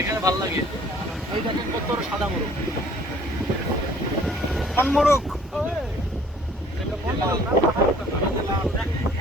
এখানে ভালো লাগে। এই দেখেন কত সাদা মোরগ, মোরগ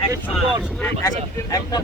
একটা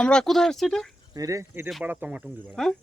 আমরা কোথায় আসছি? এটা পাড়া টমাটুঙ্গি পাড়া। হ্যাঁ,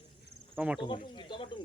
টমাটুঙ্গি।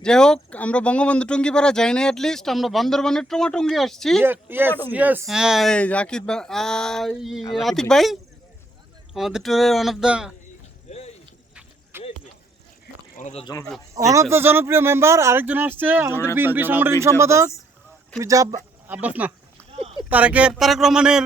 যাই হোক, আমরা বঙ্গবন্ধু টুঙ্গিপাড়া যাই না, অ্যাটলিস্ট আমরা বান্দরবানের টমাটুঙ্গি আসছি। হ্যাঁ, এই আতিক ভাই আমাদের ট্যুরের ওয়ান অফ দ্য জনপ্রিয় মেম্বার। আরেকজন আসছে আমাদের বিএনপি সাংগঠনিক সম্পাদক মির্জা আব্বাস, না তারেক রহমানের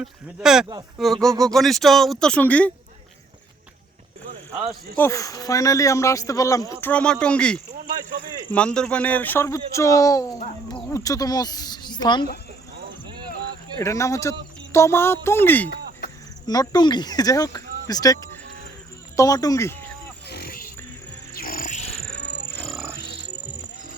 ঘনিষ্ঠ উত্তরসঙ্গী। ফাইনালি আমরা আসতে পারলাম টমাটুঙ্গি, বান্দরবানের সর্বোচ্চ উচ্চতম স্থান। এটার নাম হচ্ছে টমাটুঙ্গি, নট টুঙ্গি, যাই হোক মিস্টেক, টমাটুঙ্গি।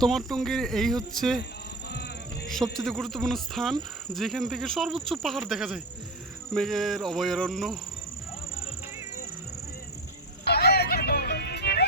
টমাটুঙ্গির এই হচ্ছে সবচেয়ে গুরুত্বপূর্ণ স্থান, যেখান থেকে সর্বোচ্চ পাহাড় দেখা যায়, মেঘের অভয়ারণ্য।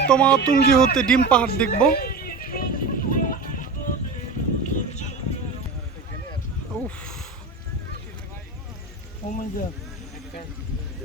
টমাটুঙ্গি হতে ডিম পাহাড় দেখব।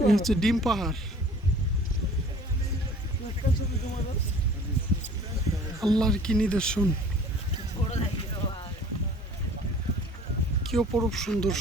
এই হচ্ছে ডিম পাহাড়। আল্লাহর কি নিদর্শন, কি অপরূপ সুন্দর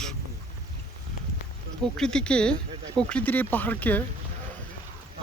প্রকৃতির এই পাহাড়কে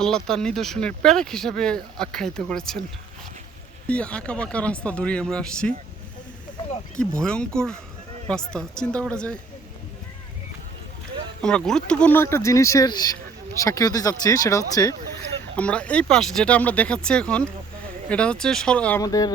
আল্লাহ তার নিদর্শনের প্যারেক হিসাবে আখ্যায়িত করেছেন। এই আঁকা বাঁকা রাস্তা ধরে আমরা আসছি, কি ভয়ঙ্কর রাস্তা, চিন্তা করা যায়। আমরা গুরুত্বপূর্ণ একটা জিনিসের সাক্ষী হতে যাচ্ছি, সেটা হচ্ছে আমরা এই পাশ যেটা আমরা দেখাচ্ছি এখন, এটা হচ্ছে আমাদের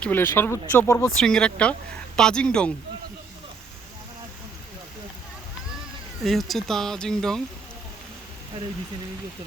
কি বলে সর্বোচ্চ পর্বত শৃঙ্গের একটা তাজিং ডং। এই হচ্ছে তাজিং ডং।